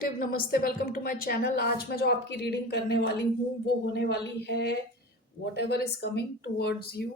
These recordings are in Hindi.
नमस्ते, वेलकम टू माय चैनल। आज मैं जो आपकी रीडिंग करने वाली हूँ वो होने वाली है whatever is coming towards you.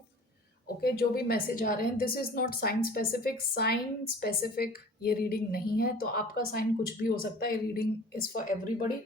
Okay, जो भी मैसेज आ रहे हैं, this is not sign specific ये रीडिंग नहीं है। तो आपका साइन कुछ भी हो सकता है। रीडिंग इज फॉर एवरीबडी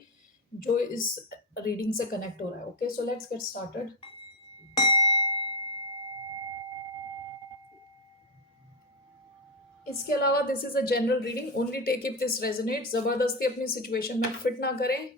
जो इस रीडिंग से कनेक्ट हो रहा है। Okay, so let's get started. इसके अलावा this is a general reading, only take if this resonate. जबरदस्ती अपनी सिचुएशन में फिट ना करें।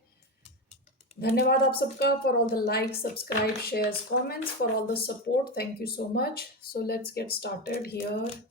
धन्यवाद आप सबका for all the like, subscribe, shares, comments, for all the support. Thank you so much. So let's get started here.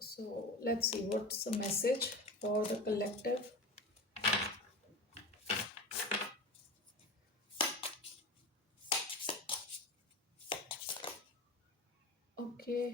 So let's see what's the message for the collective. Okay,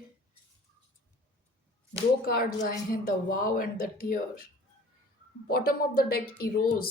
दो कार्ड्स आए हैं, the vow and the tear. Bottom of the deck Eros.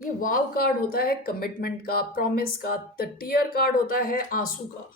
ये वाव कार्ड होता है कमिटमेंट का, प्रॉमिस का। द टीयर कार्ड होता है आंसू का।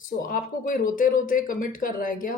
सो आपको कोई रोते रोते कमिट कर रहा है क्या?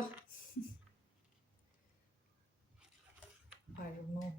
I don't know.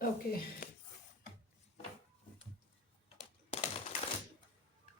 Okay,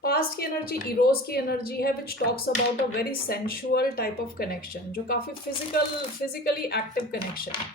past की एनर्जी इरोज की एनर्जी है, which talks about a very sensual type of connection, जो काफी फिजिकली एक्टिव कनेक्शन है।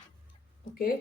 ओके,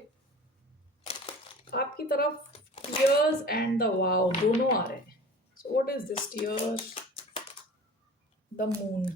आपकी तरफ टीयर्स एंड द वाव दोनों आ रहे हैं। So what is this tear? The moon,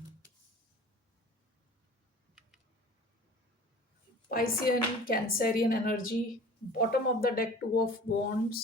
Piscean Cancerian energy. Bottom of the deck two of wands.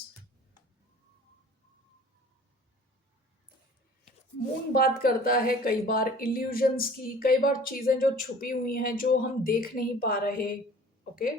Moon बात करता है कई बार इल्यूजन्स की, कई बार चीजें जो छुपी हुई हैं जो हम देख नहीं पा रहे। ओके,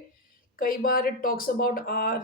कई बार it talks about our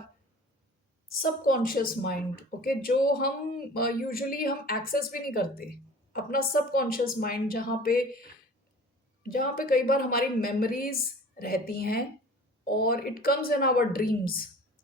subconscious mind. Okay, जो हम यूजुअली हम एक्सेस भी नहीं करते, अपना सबकॉन्शियस माइंड, जहाँ पे कई बार हमारी मेमोरीज रहती हैं और it comes in our dreams.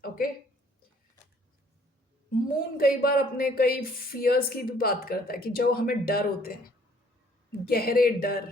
Okay, moon कई बार अपने कई फियर्स की भी बात करता है कि जो हमें डर होते हैं, गहरे डर।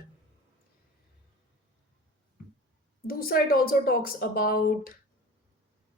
दूसरा, it also talks about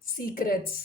secrets.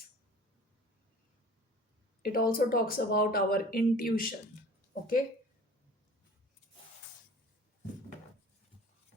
It also talks about our intuition. Okay,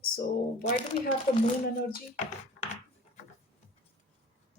so why do we have the moon energy,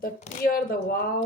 the tear, the wow?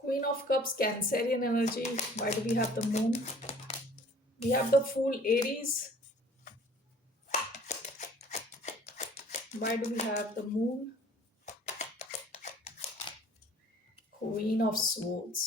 Queen of Cups, Cancerian energy. Why do we have the moon? We have the Fool, Aries. Why do we have the moon? Queen of Swords.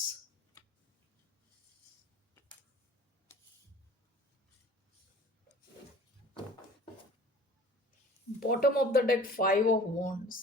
Bottom of the deck, Five of Wands.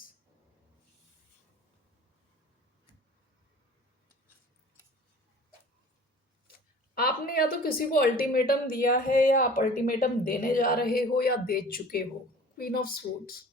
आपने या तो किसी को अल्टीमेटम दिया है या आप अल्टीमेटम देने जा रहे हो या दे चुके हो। Queen of swords.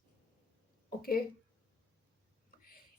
Okay,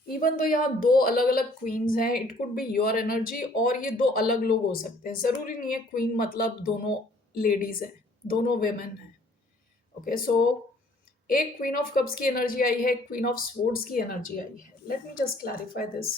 even तो यहाँ दो अलग अलग क्वींस हैं, it could be your energy और ये दो अलग लोग हो सकते हैं। जरूरी नहीं है क्वीन मतलब दोनों लेडीज हैं, दोनों वेमेन हैं। ओके, सो एक क्वीन ऑफ कप्स की एनर्जी आई है, क्वीन ऑफ स्वॉर्ड्स की एनर्जी आई है। Let me just clarify this.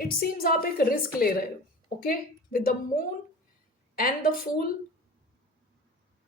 It seems आप एक रिस्क ले रहे हो। Okay, with the moon and the fool,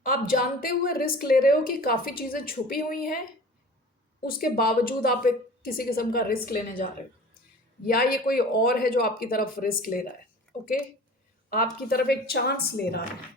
आप जानते हुए रिस्क ले रहे हो कि काफी चीजें छुपी हुई हैं, उसके बावजूद आप एक किसी किस्म का रिस्क लेने जा रहे हो, या ये कोई और है जो आपकी तरफ रिस्क ले रहा है। ओके, आपकी तरफ एक चांस ले रहा है।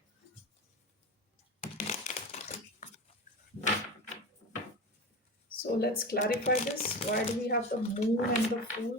So let's clarify this. Why do we have the moon and the fool?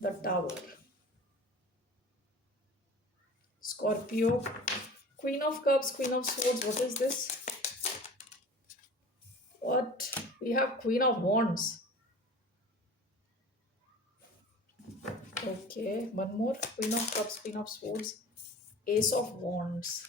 The tower. Scorpio. Queen of cups, queen of swords. What is this? What? We have queen of wands. Okay, one more. Queen of Cups, Queen of Swords, Ace of Wands,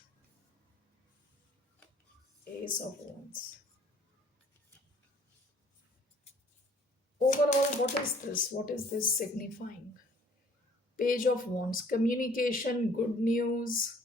Ace of Wands. Overall, what is this? What is this signifying? Page of Wands, communication, good news.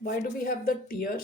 Why do we have the tear?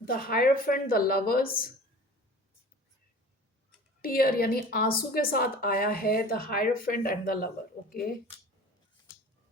The Hierophant, the Lovers. Tear यानी आंसू के साथ आया है the hierophant and the lover. Okay,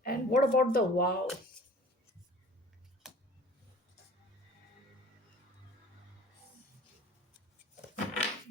and what about the wow?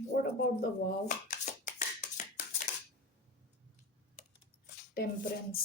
What about the wow? Temperance.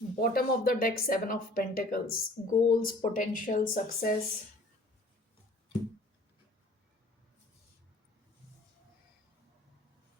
Bottom of the deck, seven of pentacles, goals, potential, success.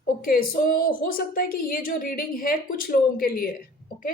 Okay, so हो सकता है कि ये जो रीडिंग है कुछ लोगों के लिए है. ओके,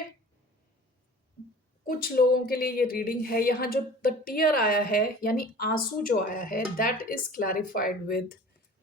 कुछ लोगों के लिए ये रीडिंग है. यहाँ जो द टीयर आया है यानी आंसू जो आया है, that is clarified with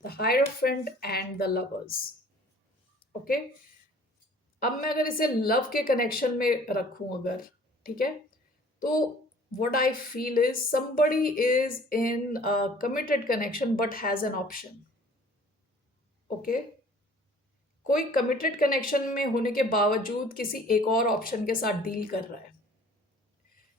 the hierophant and the lovers. Okay, अब मैं अगर इसे लव के कनेक्शन में रखूं अगर, ठीक है, तो what I feel is somebody is in a committed connection but has an option. Okay, कोई कमिटेड कनेक्शन में होने के बावजूद किसी एक और ऑप्शन के साथ डील कर रहा है,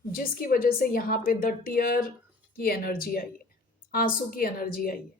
जिसकी वजह से यहाँ पे द टीयर की एनर्जी आई है, आंसू की एनर्जी आई है.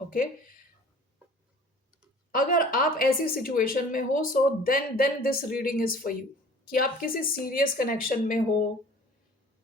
ओके, अगर आप ऐसी सिचुएशन में हो, so then this reading is for you. कि आप किसी सीरियस कनेक्शन में हो,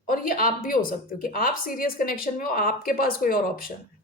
और ये आप भी हो सकते हो कि आप सीरियस कनेक्शन में हो, आपके पास कोई और ऑप्शन है,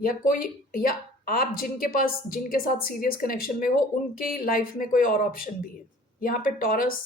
या कोई, या आप जिनके साथ सीरियस कनेक्शन में हो उनकी लाइफ में कोई और ऑप्शन भी है. यहाँ पे टॉरस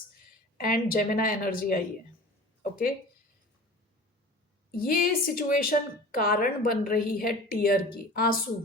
एंड जेमिना एनर्जी आई है. ओके, ये सिचुएशन कारण बन रही है टीयर की, आंसू.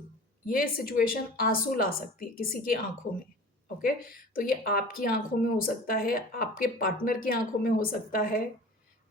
ये सिचुएशन आंसू ला सकती है किसी की आंखों में. ओके, तो ये आपकी आंखों में हो सकता है, आपके पार्टनर की आंखों में हो सकता है.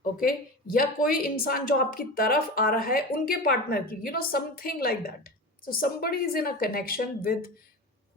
ओके, या कोई इंसान जो आपकी तरफ आ रहा है उनके पार्टनर की, something like that. So somebody is in a connection with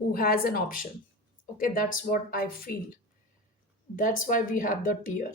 who has an option. Okay, that's what I feel. That's why we have the tear.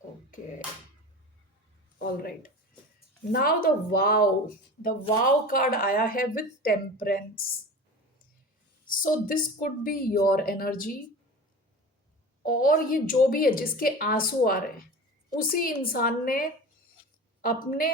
Okay, all right. Now the wow card आया है with temperance. So this could be your energy, और ये जो भी है जिसके आंसू आ रहे हैं, उसी इंसान ने अपने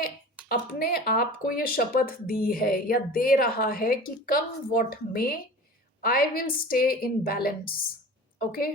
अपने आप को ये शपथ दी है या दे रहा है कि come what may, I will stay in balance. Okay,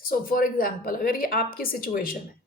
so for example, अगर ये आपकी सिचुएशन है,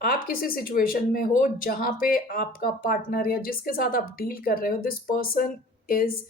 आप किसी सिचुएशन में हो जहां पे आपका पार्टनर या जिसके साथ आप डील कर रहे हो, this person is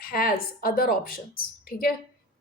has other options. ठीक है,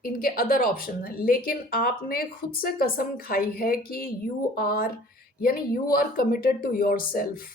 इनके अदर ऑप्शन हैं, लेकिन आपने खुद से कसम खाई है कि you are committed to yourself,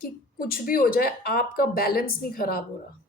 कि कुछ भी हो जाए आपका बैलेंस नहीं खराब हो रहा,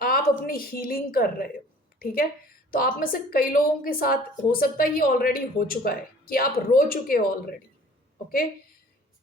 आप अपनी हीलिंग कर रहे हो. ठीक है, तो आप में से कई लोगों के साथ हो सकता है ये ऑलरेडी हो चुका है कि आप रो चुके हो ऑलरेडी. ओके,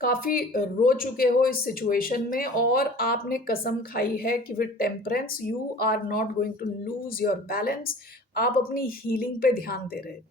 काफ़ी रो चुके हो इस सिचुएशन में, और आपने कसम खाई है कि with temperance you are not going to lose your balance. आप अपनी हीलिंग पे ध्यान दे रहे हो.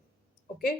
ओके,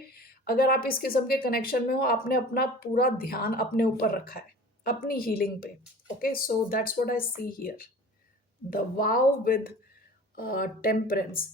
अगर आप इस किस्म के कनेक्शन में हो, आपने अपना पूरा ध्यान अपने ऊपर रखा है, अपनी हीलिंग पे. Okay, so that's what I see here, the vow with temperance.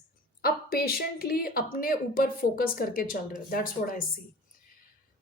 आप पेशेंटली अपने ऊपर फोकस करके चल रहे हो, that's what I see.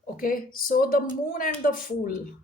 Okay, so the moon and the fool.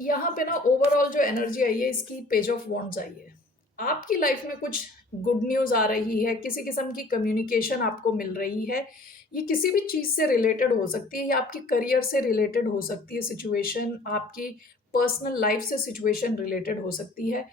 यहाँ पे ना ओवरऑल जो एनर्जी आई है इसकी पेज ऑफ वॉन्ड्स आई है. आपकी लाइफ में कुछ गुड न्यूज़ आ रही है, किसी किस्म की कम्युनिकेशन आपको मिल रही है. ये किसी भी चीज़ से रिलेटेड हो सकती है, या आपकी करियर से रिलेटेड हो सकती है सिचुएशन, आपकी पर्सनल लाइफ से सिचुएशन रिलेटेड हो सकती है.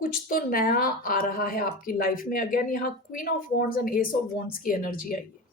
कुछ तो नया आ रहा है आपकी लाइफ में. अगेन यहाँ queen of wands and ace of wands की एनर्जी आई है.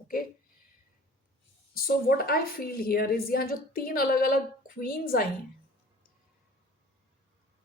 Okay, so what I feel here is, यहाँ जो तीन अलग अलग क्वींस आई हैं,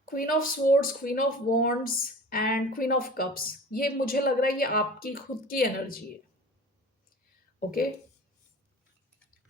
queen of swords, queen of wands and queen of cups, ये मुझे लग रहा है ये आपकी खुद की एनर्जी है। ओके,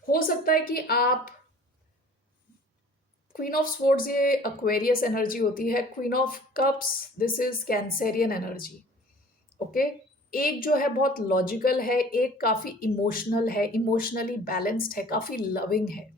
हो सकता है कि आप, क्वीन ऑफ स्वॉर्ड्स ये एक्वेरियस एनर्जी होती है, queen of cups this is Cancerian energy. Okay, एक जो है बहुत लॉजिकल है, एक काफी इमोशनल है, इमोशनली बैलेंस्ड है, काफी लविंग है।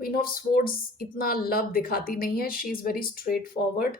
क्वीन ऑफ स्वॉर्ड्स इतना लव दिखाती नहीं है, she is very straightforward,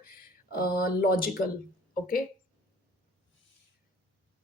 logical. Okay,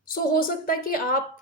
so हो सकता है कि आप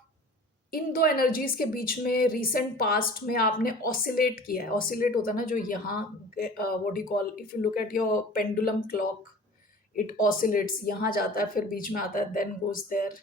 इन दो एनर्जीज के बीच में रिसेंट पास्ट में आपने ऑसिलेट किया है। ऑसिलेट होता है ना जो यहाँ, what you call, if you look at your pendulum clock, it oscillates, यहाँ जाता है फिर बीच में आता है, then goes there,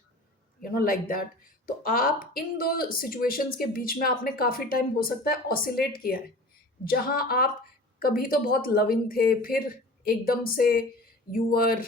you know, like that. तो आप इन दो सिचुएशंस के बीच में आपने काफी टाइम हो सकता है ऑसिलेट किया है, जहां आप कभी तो बहुत लविंग थे, फिर एकदम से you were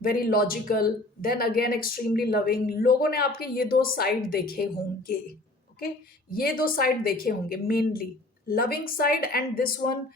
very logical, then again extremely loving. लोगों ने आपके ये दो साइड देखे होंगे। ओके, ये दो साइड देखे होंगे, mainly loving side and this one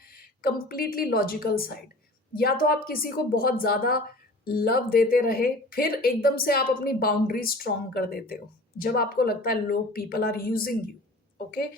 completely logical side. या तो आप किसी को बहुत ज्यादा लव देते रहे, फिर एकदम से आप अपनी बाउंड्री स्ट्रॉन्ग कर देते हो जब आपको लगता है लोग, people are using you. Okay,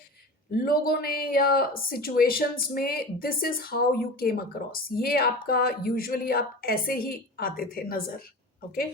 लोगों ने या सिचुएशंस में this is how you came across, ये आपका यूजुअली आप ऐसे ही आते थे नजर। Okay,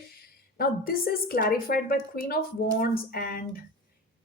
now this is clarified by queen of wands and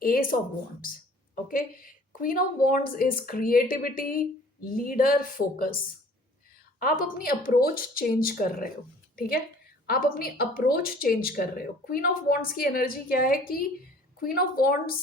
ace of wands. Okay, queen of wands is creativity, leader, focus. आप अपनी अप्रोच चेंज कर रहे हो, ठीक है, आप अपनी अप्रोच चेंज कर रहे हो। क्वीन ऑफ वॉन्ड्स की एनर्जी क्या है कि क्वीन ऑफ वॉन्ड्स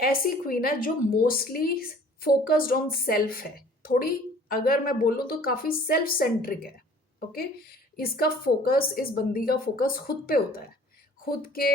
ऐसी क्वीन है जो मोस्टली फोकस्ड ऑन सेल्फ है, थोड़ी, अगर मैं बोलूं तो काफी सेल्फ सेंट्रिक है। ओके, इसका फोकस, इस बंदी का फोकस खुद पे होता है, खुद के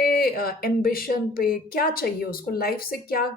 एम्बिशन पे, क्या चाहिए उसको लाइफ से, क्या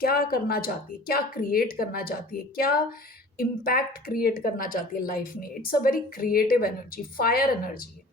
क्या करना चाहती है, क्या क्रिएट करना चाहती है, क्या इम्पैक्ट क्रिएट करना चाहती है लाइफ में। It's a very creative energy, fire energy है,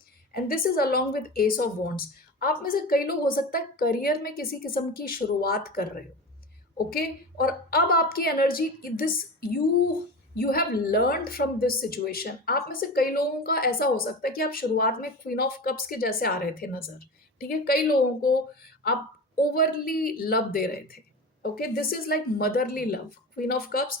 and this is along with ace of wands. आप में से कई लोग हो सकता है करियर में किसी किस्म की शुरुआत कर रहे हो। ओके, और अब आपकी energy, this you have learned from this situation. आप में से कई लोगों का ऐसा हो सकता है कि आप शुरुआत में क्वीन ऑफ कप्स के जैसे आ रहे थे नजर, ठीक है, कई लोगों को आप ओवरली लव दे रहे थे। Okay, this is like motherly love, queen of cups,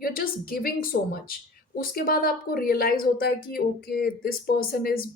you are just giving so much. उसके बाद आपको रियलाइज होता है कि okay this person is,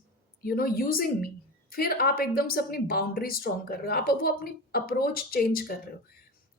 you know, using me, फिर आप एकदम से अपनी बाउंड्री स्ट्रॉन्ग कर रहे हो, आप वो अपनी अप्रोच चेंज कर रहे हो,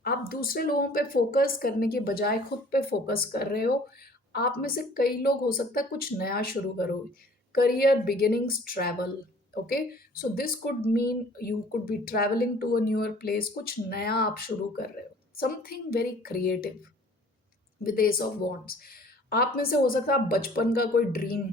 आप दूसरे लोगों पे फोकस करने के बजाय खुद पे फोकस कर रहे हो। आप में से कई लोग हो सकता है कुछ नया शुरू करोगे, career beginnings, travel. Okay, so this could mean you could be travelling to a newer place, कुछ नया आप शुरू कर रहे हो, something very creative with ace of wands. आप में से हो सकता है आप बचपन का कोई ड्रीम,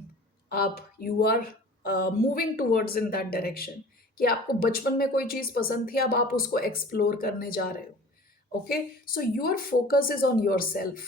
आप you are moving towards in that direction, कि आपको बचपन में कोई चीज पसंद थी, अब आप उसको एक्सप्लोर करने जा रहे हो। Okay, so your focus is on your self,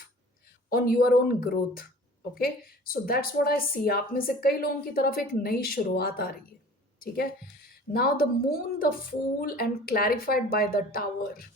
on your own growth. Okay, so that's what I see, आप में से कई लोगों की तरफ एक नई शुरुआत आ रही है, ठीक है। Now the moon, the fool and clarified by the tower.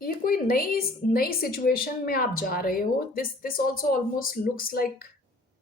ये कोई नई नई सिचुएशन में आप जा रहे हो, this this also almost looks like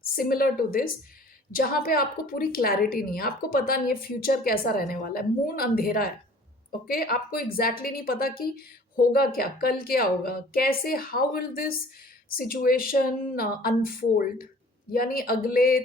similar to this, जहां पे आपको पूरी क्लैरिटी नहीं है, आपको पता नहीं है फ्यूचर कैसा रहने वाला है, मून अंधेरा है। ओके, आपको एग्जैक्टली नहीं पता कि होगा क्या, कल क्या होगा, कैसे, how will this situation unfold, यानी अगले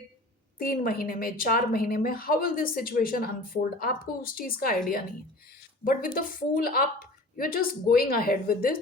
3 महीने में, 4 महीने में, how will this situation unfold, आपको उस चीज का आइडिया नहीं है। बट विद द फूल आप, you are just going ahead with this,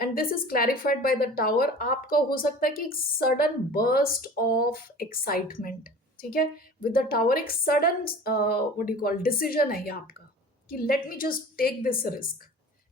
and this is clarified by the tower. आपका हो सकता है कि एक सडन बर्स्ट ऑफ एक्साइटमेंट, ठीक है, विद द टावर एक sudden what you call decision है ये आपका, कि let me just take this risk,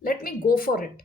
let me go for it,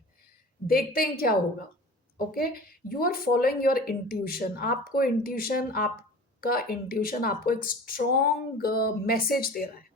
देखते हैं क्या होगा। Okay, you are following your intuition, आपको इंट्यूशन, आपका इंट्यूशन आपको एक स्ट्रॉन्ग मैसेज दे रहा है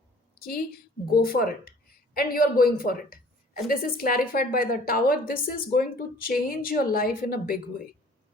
कि go for it, and you are going for it, and this is clarified by the tower. This is going to change your life in a big way.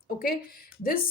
Okay, this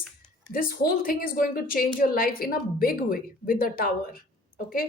this whole thing is going to change your life in a big way with the tower. Okay,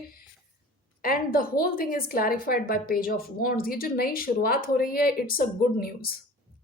and the whole thing is clarified by page of wands. ये जो नई शुरुआत हो रही है, it's a good news.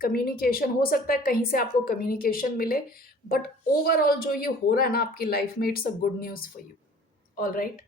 Communication हो सकता है, कहीं से आपको कम्युनिकेशन मिले, बट ओवरऑल जो ये हो रहा है ना आपकी लाइफ में, it's a good news for you. All right.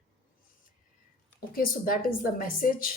Okay, so that is the message.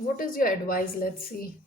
What is your advice? Let's see.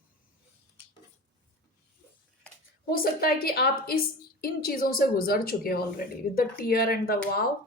हो सकता है कि आप इन चीजों से गुजर चुके हो already with the tear and the wow.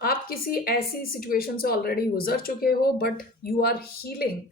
आप किसी ऐसी सिचुएशन से ऑलरेडी गुजर चुके हो, बट यू आर हीलिंग,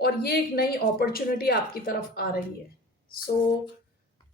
और ये एक नई अपॉर्चुनिटी आपकी तरफ आ रही है. सो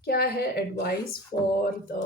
क्या है advice for the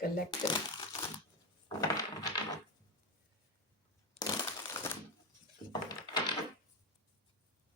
collective?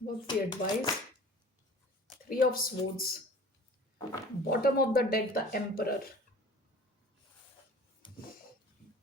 What's the advice? Three of Swords. Bottom of the deck, the Emperor.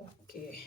Okay.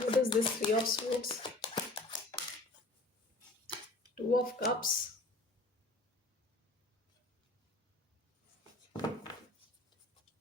What is this Three of Swords? Two of Cups.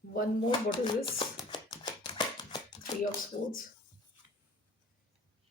One more. What is this? Three of Swords.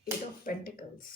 Eight of Pentacles.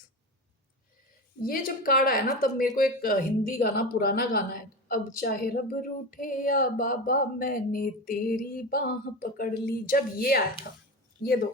ये जब कार्ड आया ना, तब मेरे को एक हिंदी गाना, पुराना गाना है, अब चाहे रब रूठे या बाबा मैंने तेरी बाह पकड़ ली, जब ये आया था, ये दो.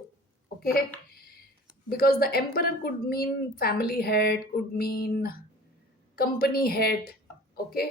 Okay, because the emperor could mean family head, could mean company head. Okay,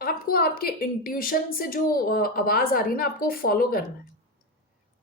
आपको आपके इंट्यूशन से जो आवाज आ रही है ना, आपको फॉलो करना है.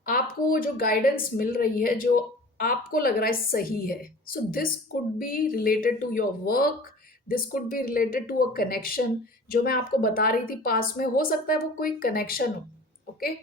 आपको जो गाइडेंस मिल रही है, जो आपको लग रहा है सही है. So this could be related to your work, this could be related to a connection. जो मैं आपको बता रही थी पास में, हो सकता है वो कोई कनेक्शन हो. ओके,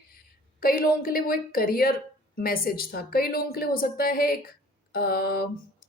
कई लोगों के लिए वो एक करियर मैसेज था, कई लोगों के लिए हो सकता है एक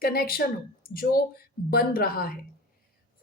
कनेक्शन हो जो बन रहा है.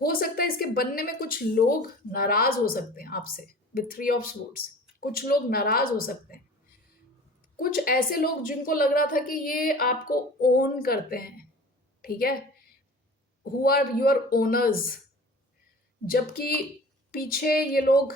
हो सकता है इसके बनने में कुछ लोग नाराज हो सकते हैं आपसे. विथ थ्री ऑफ स्वॉर्ड्स कुछ लोग नाराज हो सकते हैं. कुछ ऐसे लोग जिनको लग रहा था कि ये आपको ओन करते हैं, ठीक है, हु आर योर ओनर्स, जबकि पीछे ये लोग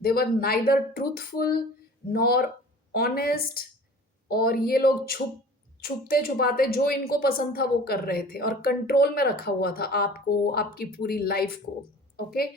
they were neither truthful nor honest, और ये लोग छुपते छुपाते जो इनको पसंद था वो कर रहे थे, और कंट्रोल में रखा हुआ था आपको, आपकी पूरी लाइफ को. ओके,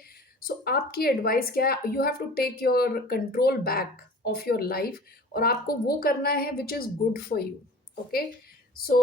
सो आपकी एडवाइस क्या है? You have to take your control back of your life, और आपको वो करना है which is good for you. Okay, so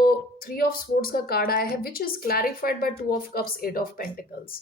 three of swords का कार्ड आया है which is clarified by two of cups, eight of pentacles.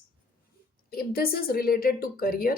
If this is related to career,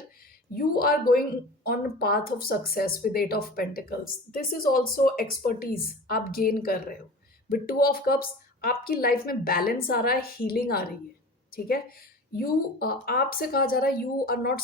you are going on a path of success with eight of pentacles. This is also expertise आप gain कर रहे हो. with two of cups आपकी लाइफ में बैलेंस आ रहा है, हीलिंग आ रही है. ठीक है, यू आपसे कहा जा रहा है यू आर नॉट,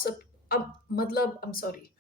अब मतलब आई एम सॉरी,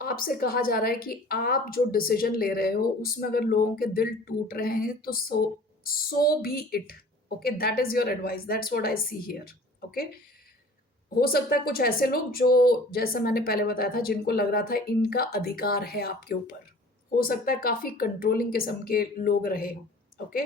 आपसे कहा जा रहा है कि आप जो डिसीजन ले रहे हो उसमें अगर लोगों के दिल टूट रहे हैं तो so be it. Okay, that is your advice, that's what I see here. Okay, हो सकता है कुछ ऐसे लोग जो, जैसा मैंने पहले बताया था, जिनको लग रहा था इनका अधिकार है आपके ऊपर, हो सकता है काफी कंट्रोलिंग किस्म के लोग रहे हो. ओके,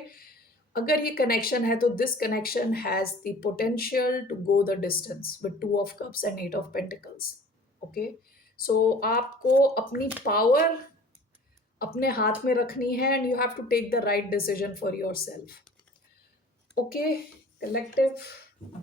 अगर ये कनेक्शन है तो this connection has the potential to go the distance with two of cups and eight of pentacles. Okay, so आपको अपनी पावर अपने हाथ में रखनी है, and you have to take the right decision for your self. Okay, collective,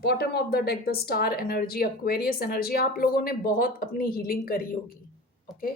bottom of the deck the star energy, Aquarius energy. आप लोगों ने बहुत अपनी हीलिंग करी होगी. ओके,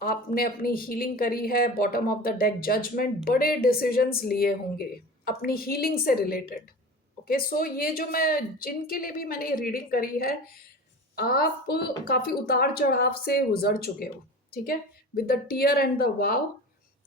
आपने अपनी हीलिंग करी है. Bottom of the deck judgement, बड़े डिसीजंस लिए होंगे अपनी हीलिंग से रिलेटेड. ओके, सो ये जो मैं, जिनके लिए भी मैंने ये रीडिंग करी है, आप काफी उतार चढ़ाव से गुजर चुके हो. ठीक है, with the tear and the wow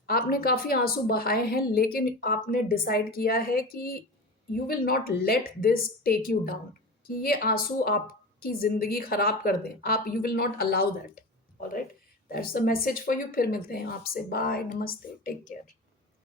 आपने काफी आंसू बहाए हैं, लेकिन आपने डिसाइड किया है कि you will not let this take you down, कि ये आंसू आपकी जिंदगी खराब कर दें. आप, you will not allow that. Alright, that's the message for you. फिर मिलते हैं आपसे. बाय, नमस्ते, टेक केयर.